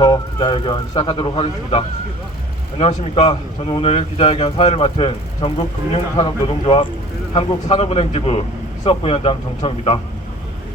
기자회견 시작하도록 하겠습니다. 안녕하십니까. 저는 오늘 기자회견 사회를 맡은 전국금융산업노동조합 한국산업은행 지부 수석부위원장 정청입니다.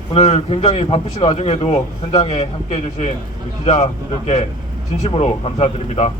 오늘 굉장히 바쁘신 와중에도 현장에 함께해 주신 기자분들께 진심으로 감사드립니다.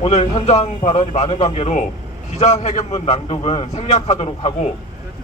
오늘 현장 발언이 많은 관계로 기자회견문 낭독은 생략하도록 하고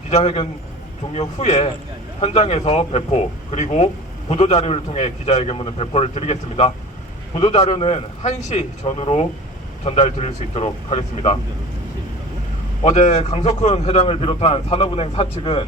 기자회견 종료 후에 현장에서 배포 그리고 보도자료를 통해 기자회견문은 배포를 드리겠습니다. 보도자료는 1시 전후로 전달 드릴 수 있도록 하겠습니다. 어제 강석훈 회장을 비롯한 산업은행 사측은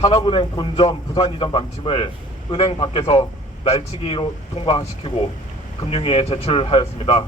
산업은행 본점 부산 이전 방침을 은행 밖에서 날치기로 통과시키고 금융위에 제출하였습니다.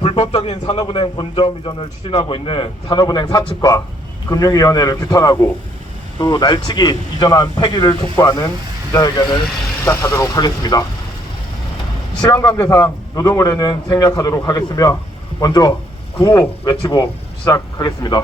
불법적인 산업은행 본점 이전을 추진하고 있는 산업은행 사측과 금융위원회를 규탄하고 또 날치기 이전한 폐기를 촉구하는 기자회견을 시작하도록 하겠습니다. 시간 관계상 노동의뢰는 생략하도록 하겠으며 먼저 구호 외치고 시작하겠습니다.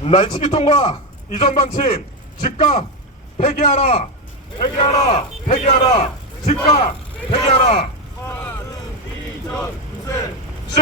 날치기 통과 이전 방침 즉각 폐기하라. 폐기하라. 폐기하라. 즉각 폐기하라. 시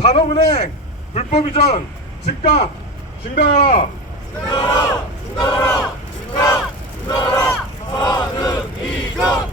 산업은행 불법 이전 즉각 중단하라. 중단하라. 중단하라. 즉각 중단하라. 산업 이전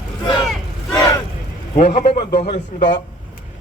한 번만 더 하겠습니다.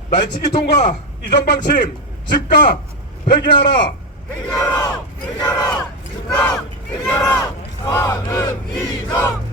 날치기 통과 이전 방침 즉각 폐기하라. 폐기하라. 폐기하라. 즉각 폐기하라. 산업 이전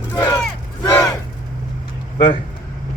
네,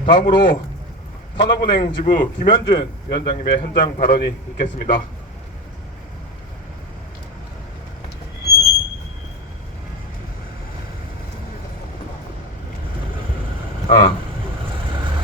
다음으로 산업은행 지부 김현준 위원장님의 현장 발언이 있겠습니다.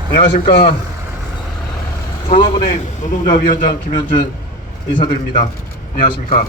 안녕하십니까. 산업은행 노동조합 위원장 김현준 인사드립니다. 안녕하십니까.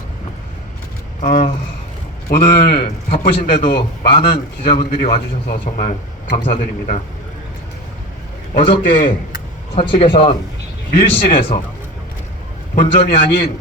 오늘 바쁘신데도 많은 기자분들이 와주셔서 정말 감사드립니다. 어저께 사측에선 밀실에서 본점이 아닌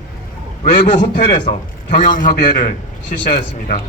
외부 호텔에서 경영협의회를 실시하였습니다.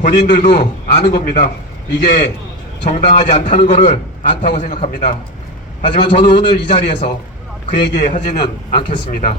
본인들도 아는 겁니다. 이게 정당하지 않다는 거를 안다고 생각합니다. 하지만 저는 오늘 이 자리에서 그 얘기 하지는 않겠습니다.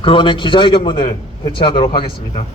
그거는 기자회견문을 대체하도록 하겠습니다.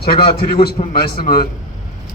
제가 드리고 싶은 말씀은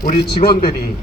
우리 직원들이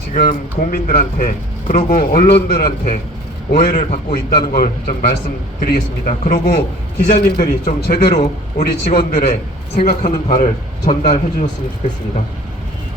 지금 국민들한테 그리고 언론들한테 오해를 받고 있다는 걸 좀 말씀드리겠습니다. 그리고 기자님들이 좀 제대로 우리 직원들의 생각하는 바를 전달해 주셨으면 좋겠습니다.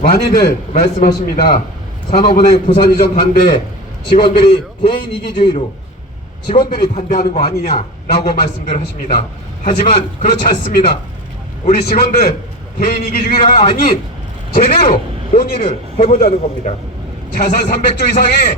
많이들 말씀하십니다. 산업은행 부산 이전 반대, 직원들이 개인 이기주의로 직원들이 반대하는 거 아니냐라고 말씀들을 하십니다. 하지만 그렇지 않습니다. 우리 직원들 개인 이기주의가 아닌 제대로 논의를 해보자는 겁니다. 자산 300조 이상의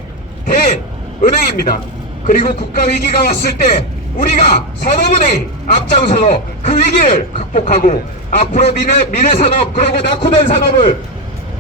대은행입니다. 그리고 국가 위기가 왔을 때 우리가 산업은행이 앞장서서 그 위기를 극복하고 앞으로 미래산업 그리고 낙후된 산업을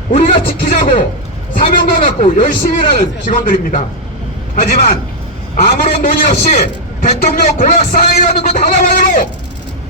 우리가 지키자고 사명감 갖고 열심히 일하는 직원들입니다. 하지만 아무런 논의 없이 대통령 공약사항이라는 것 하나 말로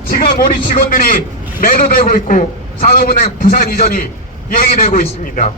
지금 우리 직원들이 매도되고 있고 산업은행 부산 이전이 얘기되고 있습니다.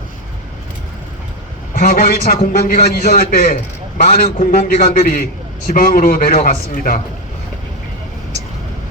과거 1차 공공기관 이전할 때 많은 공공기관들이 지방으로 내려갔습니다.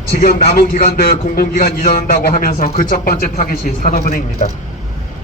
지금 남은 기관들 공공기관 이전한다고 하면서 그 첫 번째 타깃이 산업은행입니다.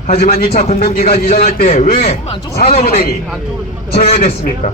하지만 2차 공공기관 이전할 때 왜 산업은행이 제외됐습니까?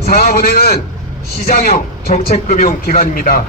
산업은행은 시장형 정책금융기관입니다.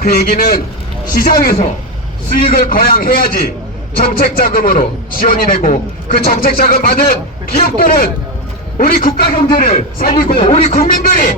그 얘기는 시장에서 수익을 거양해야지 정책자금으로 지원이 되고 그 정책자금 받은 기업들은 우리 국가 경제를 살리고 우리 국민들이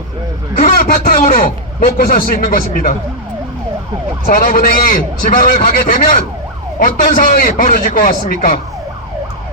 그걸 바탕으로 먹고 살 수 있는 것입니다. 산업은행이 지방을 가게 되면 어떤 상황이 벌어질 것 같습니까?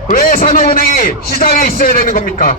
왜 산업은행이 시장에 있어야 되는 겁니까?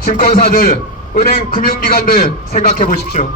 증권사들, 은행, 금융기관들 생각해 보십시오.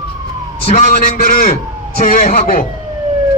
지방은행들을 제외하고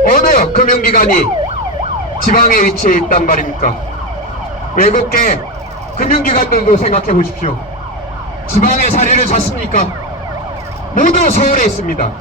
어느 금융기관이 지방에 위치해 있단 말입니까? 외국계 금융기관들도 생각해 보십시오. 지방에 자리를 잡습니까? 모두 서울에 있습니다.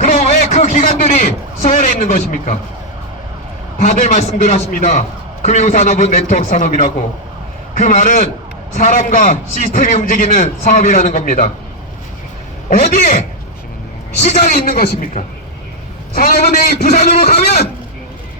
그럼 왜 그 기관들이 서울에 있는 것입니까? 다들 말씀들 하십니다. 금융산업은 네트워크 산업이라고. 그 말은 사람과 시스템이 움직이는 사업이라는 겁니다. 어디에 시장이 있는 것입니까? 산업은행이 부산으로 가면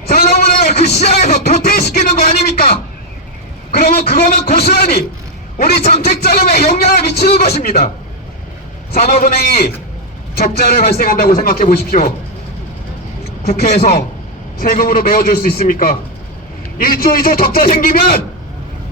산업은행을 그 시장에서 도태시키는 거 아닙니까? 그러면 그거는 고스란히 우리 정책 자금에 영향을 미치는 것입니다. 산업은행이 적자를 발생한다고 생각해 보십시오. 국회에서 세금으로 메워줄 수 있습니까? 1조 2조 적자 생기면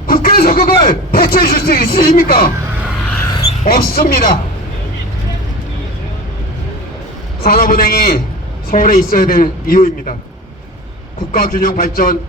국회에서 그걸 대체해 줄 수 있으십니까? 없습니다. 산업은행이 서울에 있어야 될 이유입니다. 국가균형 발전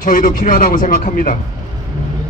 저희도 필요하다고 생각합니다.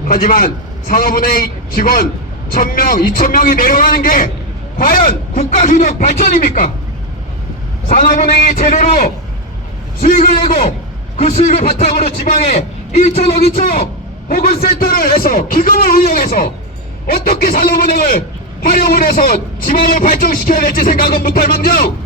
하지만 산업은행 직원 1000명, 2000명이 내려가는 게 과연 국가균형 발전입니까? 산업은행이 제대로 수익을 내고 그 수익을 바탕으로 지방에 1천억, 2천억 혹은 센터를 해서 기금을 운영해서 어떻게 산업은행을 활용을 해서 지방을 발전시켜야 될지 생각은 못할망정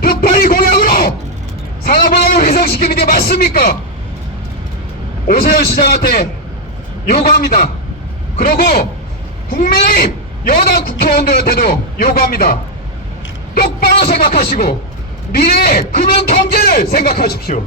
벽파리 공약으로 산업은행을 훼손시키는 게 맞습니까? 오세훈 시장한테 요구합니다. 그리고 국민의힘 여당 국회의원들한테도 요구합니다. 똑바로 생각하시고 미래의 금융경제를 생각하십시오.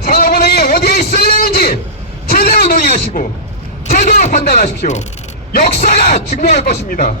산업은행이 어디에 있어야 되는지 제대로 논의하시고 제대로 판단하십시오. 역사가 증명할 것입니다.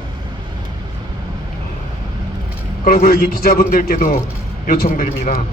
그리고 여기 기자분들께도 요청드립니다.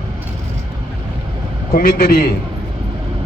국민들이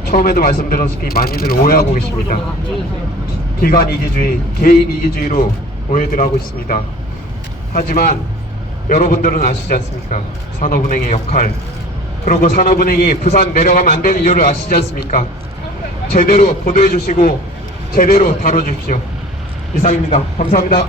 처음에도 말씀드렸다시피 많이들 오해하고 계십니다. 기관 이기주의, 개인 이기주의로 오해들 하고 있습니다. 하지만 여러분들은 아시지 않습니까? 산업은행의 역할, 그리고 산업은행이 부산 내려가면 안 되는 이유를 아시지 않습니까? 제대로 보도해 주시고 제대로 다뤄 주십시오. 이상입니다. 감사합니다.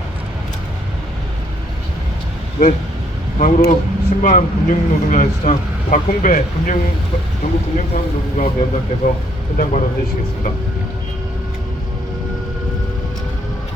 네, 다음으로 신만 금융노동자의 수장 박홍배 전국금융산업노동조합 위원장께서 현장 발언해 주시겠습니다.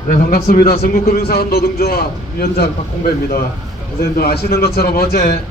네, 반갑습니다. 전국금융산업노동조합 위원장 박홍배입니다. 선생님들 아시는 것처럼 어제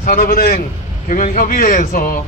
산업은행 경영협의회에서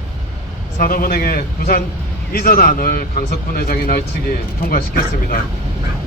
산업은행의 부산 이전안을 강석훈 회장이 날치기 통과시켰습니다.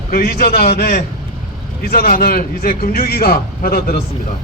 그 이전안을 이제 금융위가 받아들였습니다.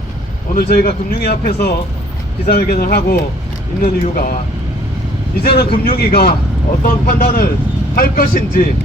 오늘 저희가 금융위 앞에서 기자회견을 하고 있는 이유가 이제는 금융위가 어떤 판단을 할 것인지,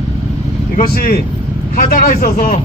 이것이 하자가 있어서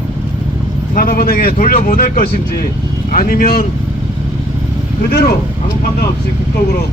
산업은행에 돌려보낼 것인지 아니면 그대로 아무 판단 없이 국토부로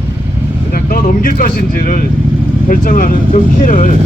그냥 떠넘길 것인지를 결정하는 그 키를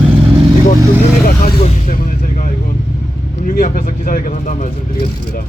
이곳 금융위가 가지고 있기 때문에 저희가 이곳 금융위 앞에서 기자회견 한다는 말씀 드리겠습니다.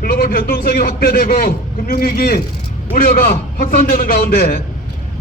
글로벌 변동성이 확대되고 금융위기 우려가 확산되는 가운데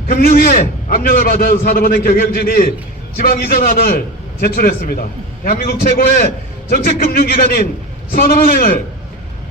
금융위의 압력을 받은 산업은행 경영진이 지방 이전안을 제출했습니다. 대한민국 최고의 정책금융기관인 산업은행을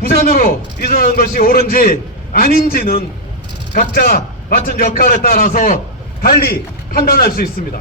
부산으로 이전하는 것이 옳은지 아닌지는 각자 맡은 역할에 따라서 달리 판단할 수 있습니다.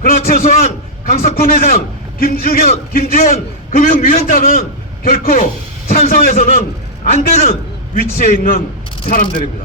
그러나 최소한 강석훈 회장, 김주현 금융위원장은 결코 찬성해서는 안 되는 위치에 있는 사람들입니다.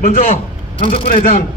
먼저 강석훈 회장,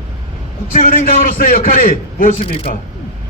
국제은행장으로서의 역할이 무엇입니까?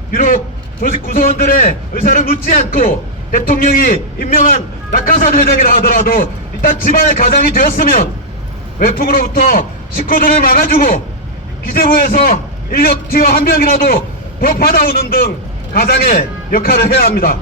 비록 조직 구성원들의 의사를 묻지 않고 대통령이 임명한 낙하산 회장이라 하더라도 일단 집안의 가장이 되었으면 외풍으로부터 식구들을 막아주고 기재부에서 인력 티어 한 명이라도 더 받아오는 등 가장의 역할을 해야 합니다.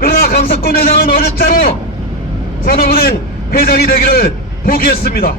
그러나 강석훈 회장은 어제자로 산업은행 회장이 되기를 포기했습니다.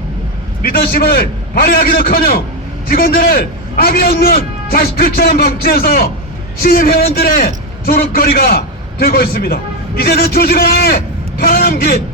리더십을 발휘하기는커녕 직원들을 아비 없는 자식들처럼 방치해서 신입 회원들의 조롱거리가 되고 있습니다. 이제는 조직을 아예 팔아넘긴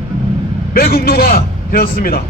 매국노가 되었습니다.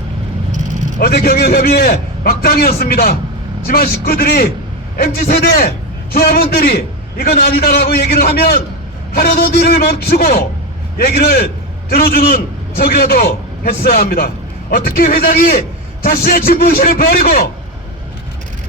어제 경영협의회 막장이었습니다. 집안 식구들이 MZ세대 조합원들이 이건 아니다라고 얘기를 하면 하려던 일을 멈추고 얘기를 들어주는 척이라도 했어야 합니다. 어떻게 회장이 자신의 진봉실을 버리고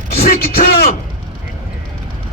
쥐새끼처럼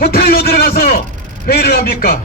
호텔로 들어가서 회의를 합니까?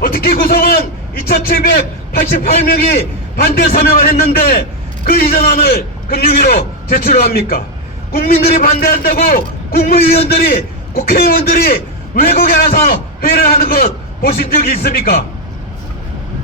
어떻게 구성원 2788명이 반대 서명을 했는데 그 이전안을 금융위로 제출을 합니까? 국민들이 반대한다고 국무위원들이 국회의원들이 외국에 가서 회의를 하는 것 보신 적이 있습니까?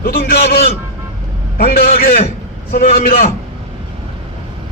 노동조합은 당당하게 선언합니다.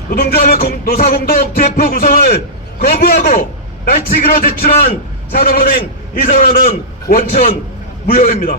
노동조합의 노사공동 TF 구성을 거부하고 날치기로 제출한 산업은행 이전화는 원천 무효입니다.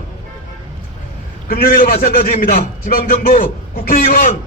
금융위도 마찬가지입니다. 지방정부, 국회의원,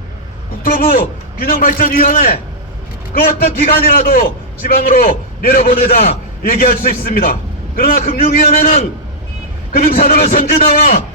국토부, 균형발전위원회 그 어떤 기관이라도 지방으로 내려보내자 얘기할 수 있습니다. 그러나 금융위원회는 금융산업의 선진화와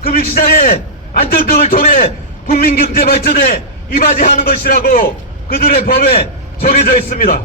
금융시장의 안정 등을 통해 국민경제 발전에 이바지하는 것이라고 그들의 법에 정해져 있습니다.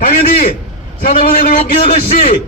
당연히 산업은행을 옮기는 것이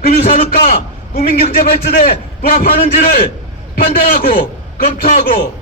금융산업과 국민경제 발전에 부합하는지를 판단하고 검토하고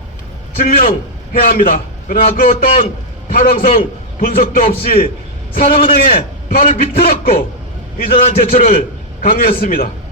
증명해야 합니다. 그러나 그 어떤 타당성 분석도 없이 산업은행에 팔을 비틀었고 이전한 제출을 강요했습니다.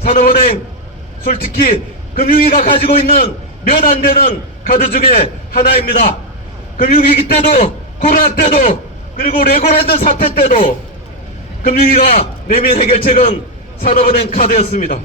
산업은행 솔직히 금융위가 가지고 있는 몇 안 되는 카드 중에 하나입니다. 금융위기 때도 코로나 때도 그리고 레고랜드 사태 때도 금융위가 내민 해결책은 산업은행 카드였습니다.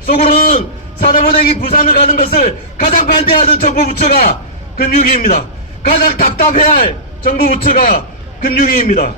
속으로는 산업은행이 부산을 가는 것을 가장 반대하는 정부 부처가 금융위입니다. 가장 답답해야 할 정부 부처가 금융위입니다.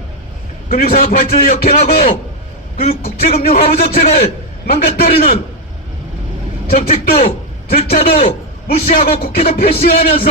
금융산업 발전을 역행하고 국제금융 화부 정책을 망가뜨리는 정책도 절차도 무시하고 국회도 패싱하면서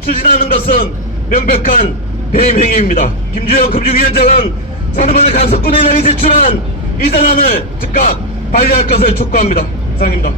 추진하는 것은 명백한 배임 행위입니다. 김주영 금융위원장은 산업은행 강석군회장이 제출한 이전안을 즉각 반려할 것을 촉구합니다. 이상입니다.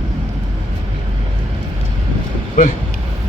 네,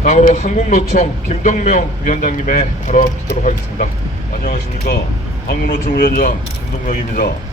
다음으로 한국노총 김동명 위원장님의 발언 듣도록 하겠습니다. 안녕하십니까. 한국노총 위원장 김동명입니다.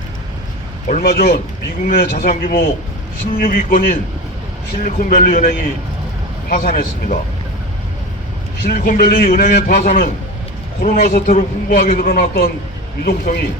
얼마 전 미국 내 자산 규모 16위권인 실리콘밸리 은행이 파산했습니다. 실리콘밸리 은행의 파산은 코로나 사태로 풍부하게 드러났던 유동성이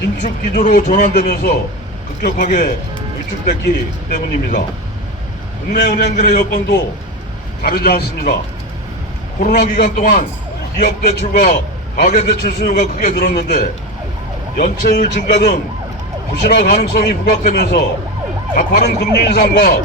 긴축 기조로 전환되면서 급격하게 위축됐기 때문입니다. 국내 은행들의 여건도 다르지 않습니다. 코로나 기간 동안 기업 대출과 가계 대출 수요가 크게 늘었는데 연체율 증가 등 부실화 가능성이 부각되면서 가파른 금리 인상과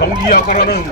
경기 약화라는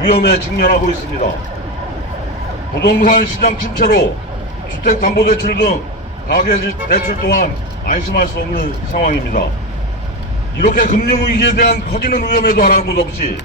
위험에 직면하고 있습니다. 부동산 시장 침체로 주택담보대출 등 가계대출 또한 안심할 수 없는 상황입니다. 이렇게 금융위기에 대한 커지는 위험에도 하나도 없이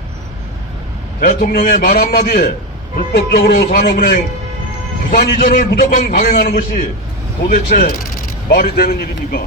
대통령의 말 한마디에 불법적으로 산업은행 부산 이전을 무조건 강행하는 것이 도대체 말이 되는 일입니까?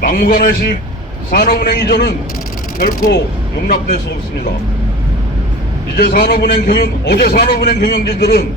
막무가내식 산업은행 이전은 결코 용납될 수 없습니다. 어제 산업은행 경영진들은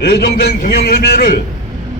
예정된 경영협의회를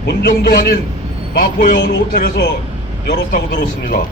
본점도 아닌 마포의 어느 호텔에서 열었다고 들었습니다.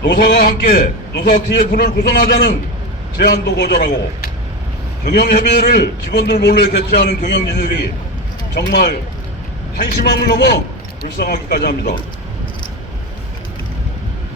노사가 함께 노사 TF를 구성하자는 제안도 거절하고 경영협의회를 직원들 몰래 개최하는 경영진들이 정말 한심함을 넘어 불쌍하기까지 합니다.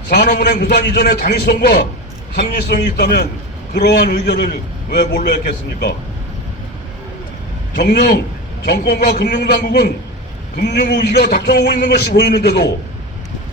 산업은행 부산 이전의 당위성과 합리성이 있다면 그러한 의견을 왜 몰래 했겠습니까? 정녕 정권과 금융당국은 금융위기가 닥쳐오고 있는 것이 보이는데도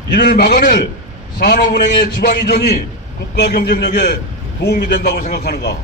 이를 막아낼 산업은행의 지방 이전이 국가 경쟁력에 도움이 된다고 생각하는가?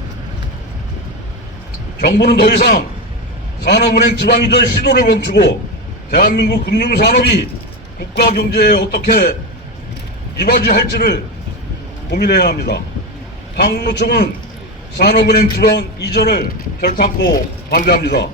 정부는 더 이상 산업은행 지방 이전 시도를 멈추고 대한민국 금융산업이 국가 경제에 어떻게 이바지할지를 고민해야 합니다. 한국노총은 산업은행 지방 이전을 결탄코 반대합니다.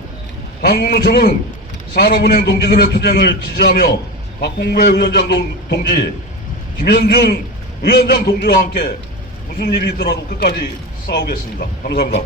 한국노총은 산업은행 동지들의 투쟁을 지지하며 박홍배 위원장 동지, 김현준 위원장 동지와 함께 무슨 일이 있더라도 끝까지 싸우겠습니다. 감사합니다.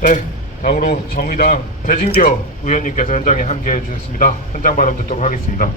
네, 다음으로 정의당 배진교 의원님께서 현장에 함께해 주셨습니다. 현장 발언 듣도록 하겠습니다.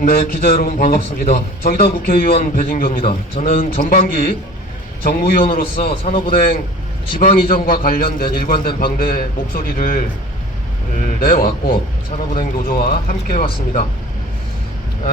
네, 기자 여러분 반갑습니다. 정의당 국회의원 배진교입니다. 저는 전반기 정무위원으로서 산업은행 지방 이전과 관련된 일관된 반대 목소리를 내왔고 산업은행 노조와 함께 왔습니다.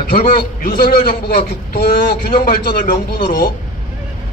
결국 윤석열 정부가 국토 균형 발전을 명분으로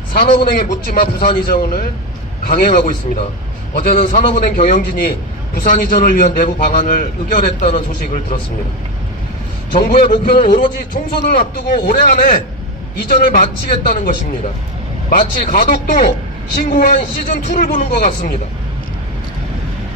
산업은행의 묻지마 부산 이전을 강행하고 있습니다. 어제는 산업은행 경영진이 부산 이전을 위한 내부 방안을 의결했다는 소식을 들었습니다. 정부의 목표는 오로지 총선을 앞두고 올해 안에 이전을 마치겠다는 것입니다. 마치 가덕도 신공한 시즌2를 보는 것 같습니다.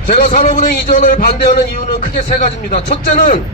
제가 산업은행 이전을 반대하는 이유는 크게 세 가지입니다. 첫째는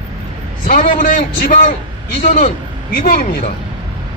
산업은행 지방 이전은 위법입니다.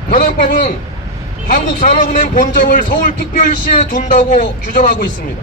현행법은 한국산업은행 본점을 서울특별시에 둔다고 규정하고 있습니다.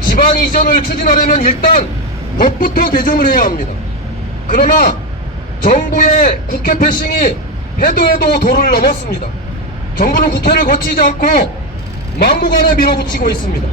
지방 이전을 추진하려면 일단 법부터 개정을 해야 합니다. 그러나 정부의 국회 패싱이 해도 도를 넘었습니다. 정부는 국회를 거치지 않고 막무가내 밀어붙이고 있습니다.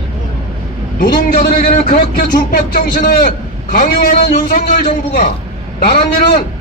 노동자들에게는 그렇게 준법 정신을 강요하는 윤석열 정부가 나란 일은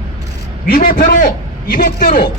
위법회로 위법대로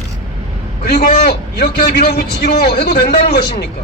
그리고 이렇게 밀어붙이기로 해도 된다는 것입니까?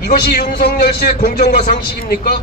이것이 윤석열 씨의 공정과 상식입니까?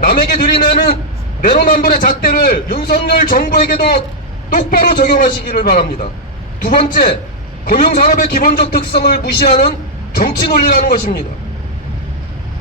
남에게 들이내는 내로남불의 잣대를 윤석열 정부에게도 똑바로 적용하시기를 바랍니다. 두 번째, 금융산업의 기본적 특성을 무시하는 정치 논리라는 것입니다.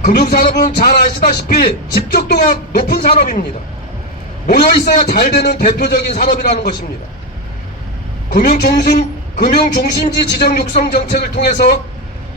금융산업은 잘 아시다시피 집적도가 높은 산업입니다. 모여있어야 잘 되는 대표적인 산업이라는 것입니다. 금융중심지 지정 육성 정책을 통해서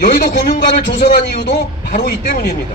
여의도 금융관을 조성한 이유도 바로 이 때문입니다.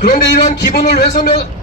그런데 이러한 기본을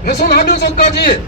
훼손하면서까지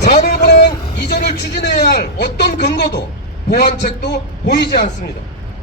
산업은행 이전을 추진해야 할 어떤 근거도 보완책도 보이지 않습니다.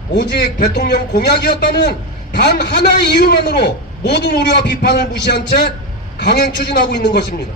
오직 대통령 공약이었다는 단 하나의 이유만으로 모든 우려와 비판을 무시한 채 강행 추진하고 있는 것입니다.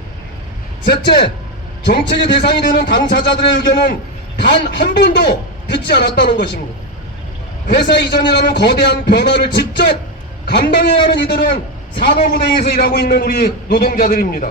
셋째, 정책의 대상이 되는 당사자들의 의견은 단 한 번도 듣지 않았다는 것입니다. 회사 이전이라는 거대한 변화를 직접 감당해야 하는 이들은 산업은행에서 일하고 있는 우리 노동자들입니다.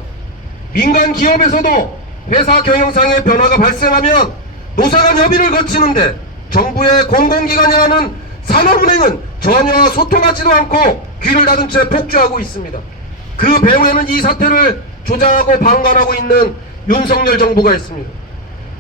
민간 기업에서도 회사 경영상의 변화가 발생하면 노사간 협의를 거치는데 정부의 공공기관이라는 산업은행은 전혀 소통하지도 않고 귀를 닫은 채 폭주하고 있습니다. 그 배후에는 이 사태를 조장하고 방관하고 있는 윤석열 정부가 있습니다.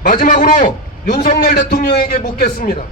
마지막으로 윤석열 대통령에게 묻겠습니다.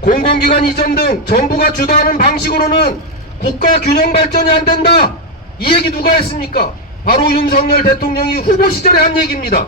공공기관 이전 등 정부가 주도하는 방식으로는 국가 균형 발전이 안 된다. 이 얘기 누가 했습니까? 바로 윤석열 대통령이 후보 시절에 한 얘기입니다.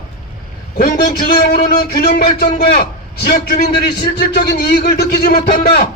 공공주도형으로는 균형 발전과 지역 주민들이 실질적인 이익을 느끼지 못한다.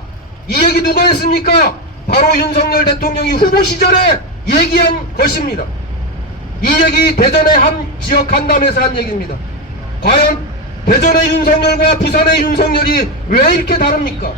이 얘기 누가 했습니까? 바로 윤석열 대통령이 후보 시절에 얘기한 것입니다. 이 얘기 대전의 한 지역 간담회에서 한 얘기입니다. 과연 대전의 윤석열과 부산의 윤석열이 왜 이렇게 다릅니까?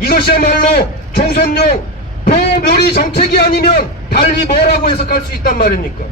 이것이야말로 총선용 보묘리 정책이 아니면 달리 뭐라고 해석할 수 있단 말입니까?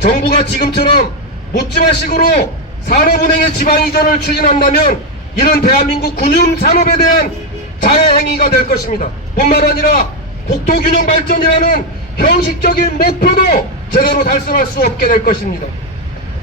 정부가 지금처럼 묻지마식으로 산업은행의 지방 이전을 추진한다면 이는 대한민국 금융산업에 대한 자해행위가 될 것입니다. 뿐만 아니라 국토균형 발전이라는 형식적인 목표도 제대로 달성할 수 없게 될 것입니다.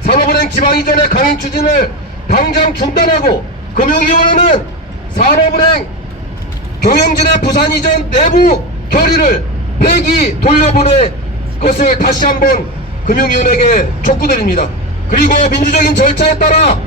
산업은행 지방 이전의 강행 추진을 당장 중단하고 금융위원회는 산업은행 경영진의 부산 이전 내부 결의를 폐기 돌려보낼 것을 다시 한번 금융위원회에게 촉구드립니다. 그리고 민주적인 절차에 따라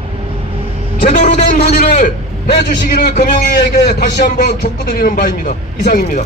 제대로 된 논의를 해주시기를 금융위에게 다시 한번 촉구드리는 바입니다. 이상입니다.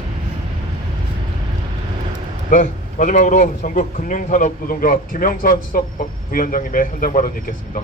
네, 마지막으로 전국금융산업노동조합 김영선 수석부위원장님의 현장 발언이 있겠습니다.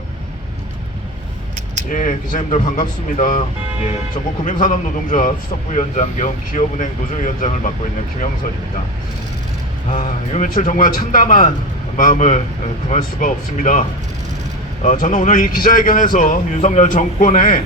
예, 기자님들 반갑습니다. 예, 전국금융산업노동조합 수석부위원장 겸 기업은행 노조위원장을 맡고 있는 김영선입니다. 요 며칠 정말 참담한 마음을 금할 수가 없습니다. 저는 오늘 이 기자회견에서 윤석열 정권의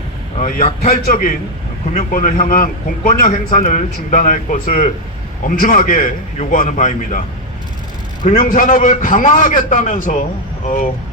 약탈적인 금융권을 향한 공권력 행사를 중단할 것을 엄중하게 요구하는 바입니다. 금융산업을 강화하겠다면서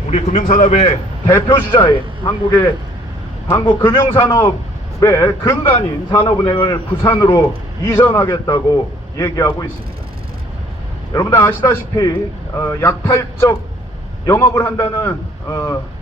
우리 금융산업의 대표주자인 한국 금융산업의 근간인 산업은행을 부산으로 이전하겠다고 얘기하고 있습니다. 여러분들 아시다시피 약탈적 영업을 한다는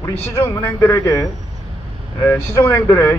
우리 시중은행들의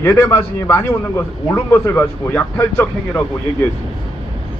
예대 마진이 많이 오른 것을 가지고 약탈적 행위라고 얘기했습니다.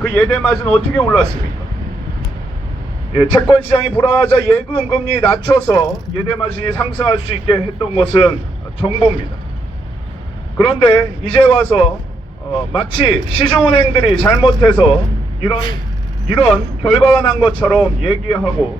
그 예대 마진 어떻게 올랐습니까? 예, 채권 시장이 불안하자 예금 금리 낮춰서 예대 마진이 상승할 수 있게 했던 것은 정부입니다. 그런데 이제 와서 마치 시중은행들이 잘못해서 이런 결과가 난 것처럼 얘기하고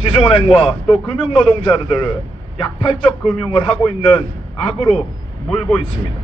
시중은행과 또 금융노동자들을 약탈적 금융을 하고 있는 악으로 몰고 있습니다.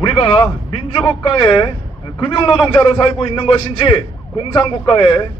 우리가 민주국가의 금융노동자로 살고 있는 것인지 공산국가의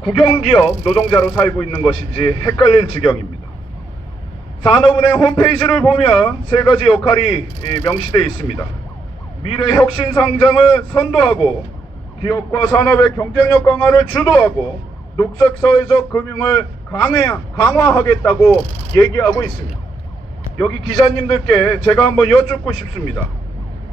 국영기업 노동자로 살고 있는 것인지 헷갈릴 지경입니다. 산업은행 홈페이지를 보면 세 가지 역할이 명시되어 있습니다. 미래 혁신 상장을 선도하고 기업과 산업의 경쟁력 강화를 주도하고 녹색 사회적 금융을 강화하겠다고 얘기하고 있습니다. 여기 기자님들께 제가 한번 여쭙고 싶습니다.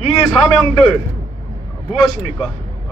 이 사명들 무엇입니까?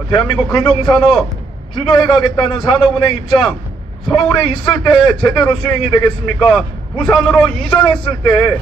대한민국 금융산업 주도해 가겠다는 산업은행 입장, 서울에 있을 때 제대로 수행이 되겠습니까? 부산으로 이전했을 때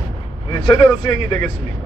제대로 수행이 되겠습니까?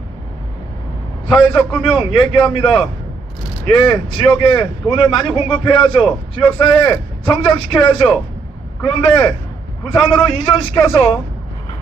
사회적 금융 얘기합니다. 예, 지역에 돈을 많이 공급해야죠. 지역사회 성장시켜야죠. 그런데 부산으로 이전시켜서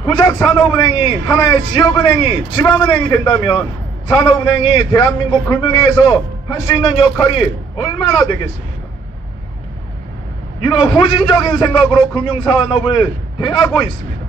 고작 산업은행이 하나의 지역은행이 지방은행이 된다면 산업은행이 대한민국 금융에서 할 수 있는 역할이 얼마나 되겠습니까? 이런 후진적인 생각으로 금융산업을 대하고 있습니다.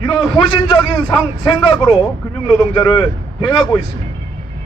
이런 후진적인 생각으로 금융노동자를 대하고 있습니다.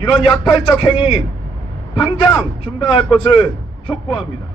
이런 약탈적 행위 당장 중단할 것을 촉구합니다.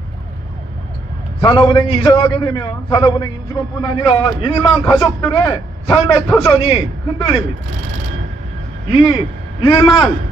산업은행이 이전하게 되면 산업은행 임직원뿐 아니라 1만 가족들의 삶의 터전이 흔들립니다. 이 1만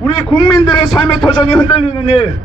우리 국민들의 삶의 터전이 흔들리는 일,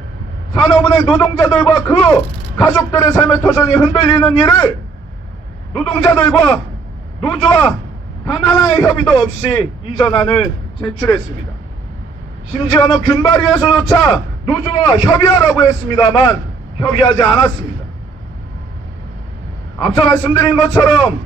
산업은행 노동자들과 그 가족들의 삶의 터전이 흔들리는 일을 노동자들과 노조와 단 하나의 협의도 없이 이전안을 제출했습니다. 심지어는 균발위에서조차 노조와 협의하라고 했습니다만 협의하지 않았습니다. 앞서 말씀드린 것처럼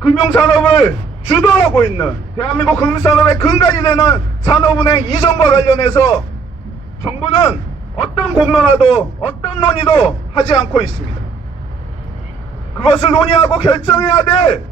금융산업을 주도하고 있는 대한민국 금융산업의 근간이 되는 산업은행 이전과 관련해서 정부는 어떤 공론화도 어떤 논의도 하지 않고 있습니다. 그것을 논의하고 결정해야 될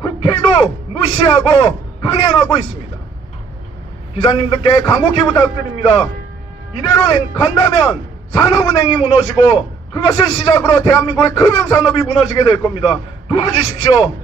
국회도 무시하고 강행하고 있습니다. 기자님들께 간곡히 부탁드립니다. 이대로 간다면 산업은행이 무너지고 그것을 시작으로 대한민국의 금융산업이 무너지게 될 겁니다. 도와주십시오.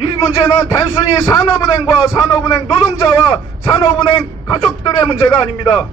이 문제는 단순히 산업은행과 산업은행 노동자와 산업은행 가족들의 문제가 아닙니다.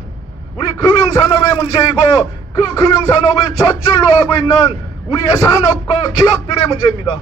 우리 금융산업의 문제이고 그 금융산업을 젖줄로 하고 있는 우리의 산업과 기업들의 문제입니다.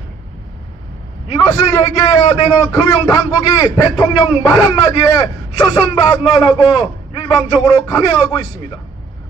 이것을 얘기해야 되는 금융당국이 대통령 말 한마디에 수순방관하고 일방적으로 강행하고 있습니다.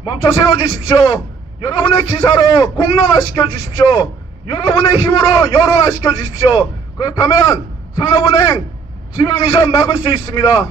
멈춰 세워주십시오. 여러분의 기사로 공론화시켜 주십시오. 여러분의 힘으로 여론화시켜 주십시오. 그렇다면 산업은행 지방이전 막을 수 있습니다.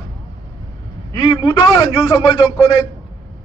이 무도한 윤석열 정권의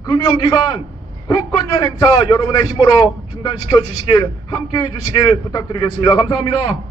금융기관 국권연 행사 여러분의 힘으로 중단시켜 주시길, 함께해 주시길 부탁드리겠습니다. 감사합니다.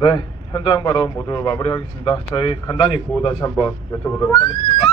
네, 현장 발언 모두 마무리하겠습니다. 저희 간단히 구호 다시 한번 여쭤보도록 하겠습니다.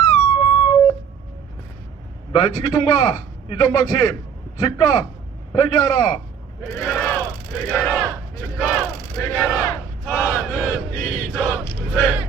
날치기 통과, 이전 방침, 즉각 폐기하라. 즉각 폐기하라. 산업 이전 분쇄.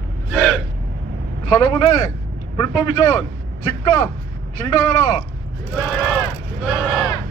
산업은행 불법 이전 즉각 중단하라. 즉각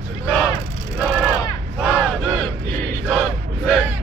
중단하라. 산업 이전 분쇄.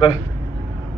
네,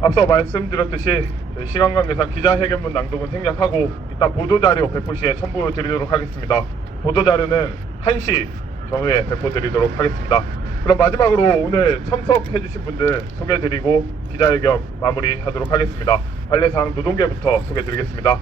앞서 말씀드렸듯이 시간 관계상 기자회견문 낭독은 생략하고 이따 보도자료 배포 시에 첨부드리도록 하겠습니다. 보도자료는 1시 전후에 배포드리도록 하겠습니다. 그럼 마지막으로 오늘 참석해주신 분들 소개해드리고 기자회견 마무리하도록 하겠습니다. 관례상 노동계부터 소개해드리겠습니다.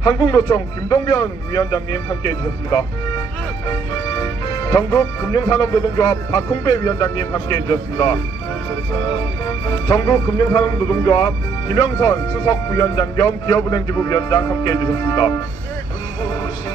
한국노총 김동변 위원장님 함께해주셨습니다. 전국금융산업노동조합 박홍배 위원장님 함께해주셨습니다. 전국금융산업노동조합 김영선 수석부위원장 겸 기업은행지부 위원장 함께해주셨습니다.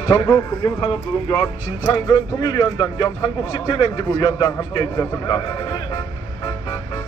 전국금융산업노동조합 진창근 통일위원장 겸 한국시티은행지부 위원장 함께해주셨습니다.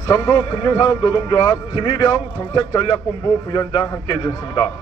전국금융산업노동조합 김일영 정책전략본부 부위원장 함께해주셨습니다.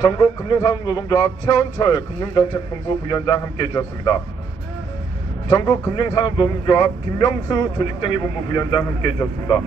전국금융산업노동조합 최원철 금융정책본부 부위원장 함께해주셨습니다. 전국금융산업노동조합 김명수 조직정의본부 부위원장 함께해주셨습니다.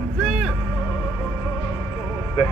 네,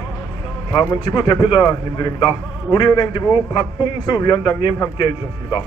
다음은 지부 대표자님들입니다. 우리은행지부 박봉수 위원장님 함께해주셨습니다.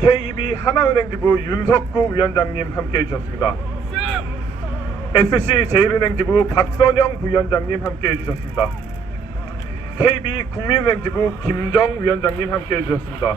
KB 하나은행지부 윤석구 위원장님 함께해주셨습니다. SC 제일은행지부 박선영 부위원장님 함께해 주셨습니다. KB 국민은행지부 김정위원장님 함께해 주셨습니다.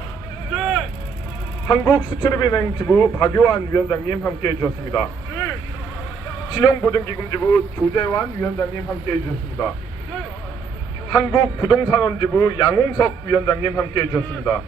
한국수출입은행지부 박요한 위원장님 함께해 주셨습니다. 신용보증기금지부 조재환 위원장님 함께해 주셨습니다. 한국부동산원지부 양홍석 위원장님 함께해 주셨습니다.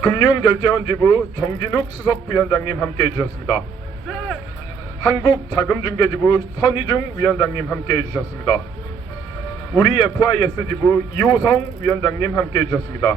금융결제원지부 정진욱 수석부위원장님 함께해 주셨습니다. 한국자금중개지부 선희중 위원장님 함께해 주셨습니다. 우리 FIS지부 이호성 위원장님 함께해 주셨습니다.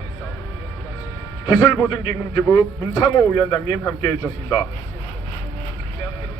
기술보증기금지부 문창호 위원장님 함께해 주셨습니다.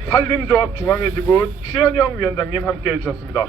산림조합중앙회지부 추현영 위원장님 함께해 주셨습니다.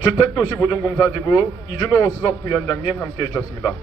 주택도시보증공사지부 이준호 수석부위원장님 함께해 주셨습니다.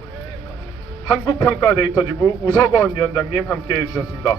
한국평가데이터지부 우석원 위원장님 함께해 주셨습니다.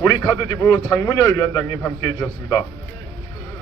우리카드지부 장문열 위원장님 함께해 주셨습니다.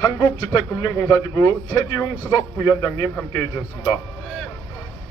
한국주택금융공사지부 최지웅 수석부위원장님 함께해 주셨습니다.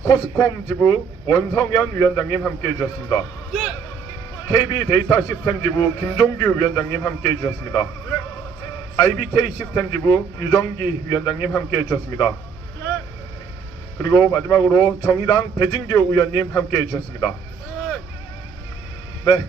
코스콤지부 원성현 위원장님 함께해 주셨습니다. KB데이터시스템지부 김종규 위원장님 함께해 주셨습니다. IBK 시스템지부 유정기 위원장님 함께해 주셨습니다. 그리고 마지막으로 정의당 배진규 의원님 함께해 주셨습니다. 네,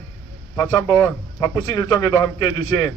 다시 한번 바쁘신 일정에도 함께해 주신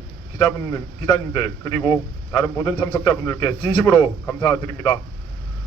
기자님들 그리고 다른 모든 참석자분들께 진심으로 감사드립니다.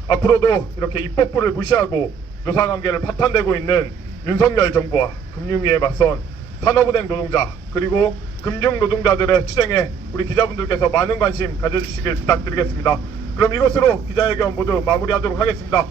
앞으로도 이렇게 입법부를 무시하고 노사관계를 파탄내고 있는 윤석열 정부와 금융위에 맞선 산업은행 노동자 그리고 금융노동자들의 투쟁에 우리 기자분들께서 많은 관심 가져주시길 부탁드리겠습니다. 그럼 이것으로 기자회견 모두 마무리하도록 하겠습니다.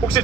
혹시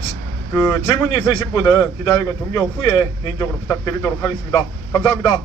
질문이 있으신 분은 기자회견 종료 후에 개인적으로 부탁드리도록 하겠습니다. 감사합니다.